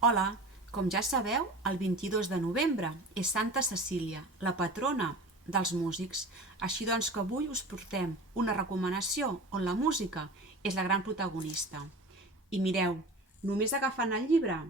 Hola, com ja sabeu, el 22 de novembre és Santa Cecília, la patrona dels músics. Així doncs que avui us portem una recomanació on la música és la gran protagonista. I mireu, només agafant el llibre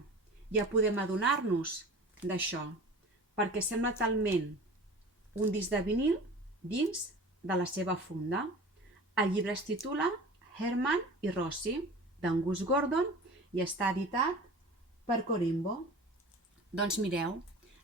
ja podem adonar-nos d'això, perquè sembla talment un disc de vinil dins de la seva funda. El llibre es titula Herman i Rossi, d'Angus Gordon, i està editat per Corimbo. Doncs mireu,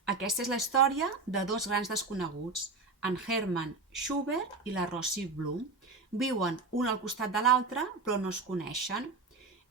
aquesta és la història de dos grans desconeguts, en Herman Schubert i la Rossi Blum. Viuen un al costat de l'altre, però no es coneixen.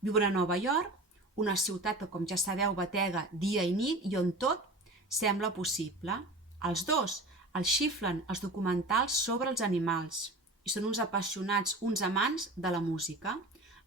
Viuen a Nova York, una ciutat que, com ja sabeu, batega dia i nit i on tot sembla possible. Els dos els xiflen els documentals sobre els animals i són uns apassionats, uns amants de la música.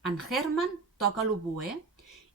En Herman toca l'oboè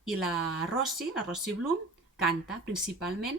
i la Rossi Blum, canta principalment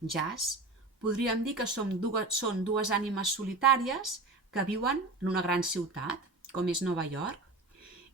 jazz. Podríem dir que són dues ànimes solitàries que viuen en una gran ciutat, com és Nova York,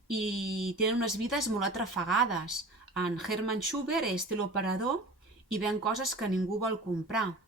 i tenen unes vides molt atrafegades. En Herman Schubert és teleoperador i ven coses que ningú vol comprar.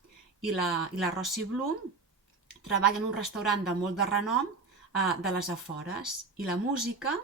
I la Rossi Blum treballa en un restaurant de molt de renom de les afores. I la música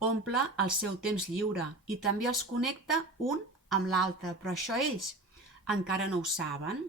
omple el seu temps lliure i també els connecta un amb l'altre, però això ells encara no ho saben.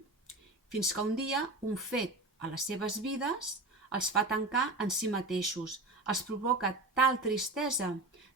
Fins que un dia un fet a les seves vides els fa tancar en si mateixos, els provoca tal tristesa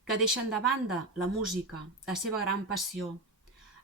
que deixen de banda la música, la seva gran passió.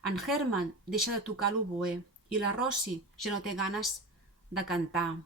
En Herman deixa de tocar l'oboè i la Rossi ja no té ganes de cantar.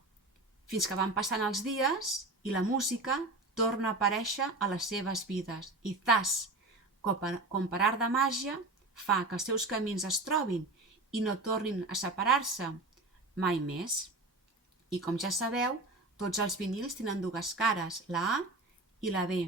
Fins que van passant els dies i la música torna a aparèixer a les seves vides i zas, com per art de màgia, fa que els seus camins es trobin i no tornin a separar-se mai més. I com ja sabeu, tots els vinils tenen dues cares, la A i la B.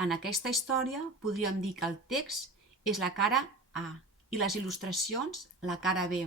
En aquesta història podríem dir que el text és la cara A i les il·lustracions la cara B.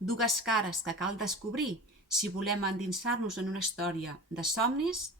Dues cares que cal descobrir si volem endinsar-nos en una història de somnis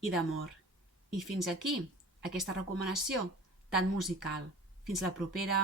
i d'amor. I fins aquí aquesta recomanació tan musical. Fins la propera!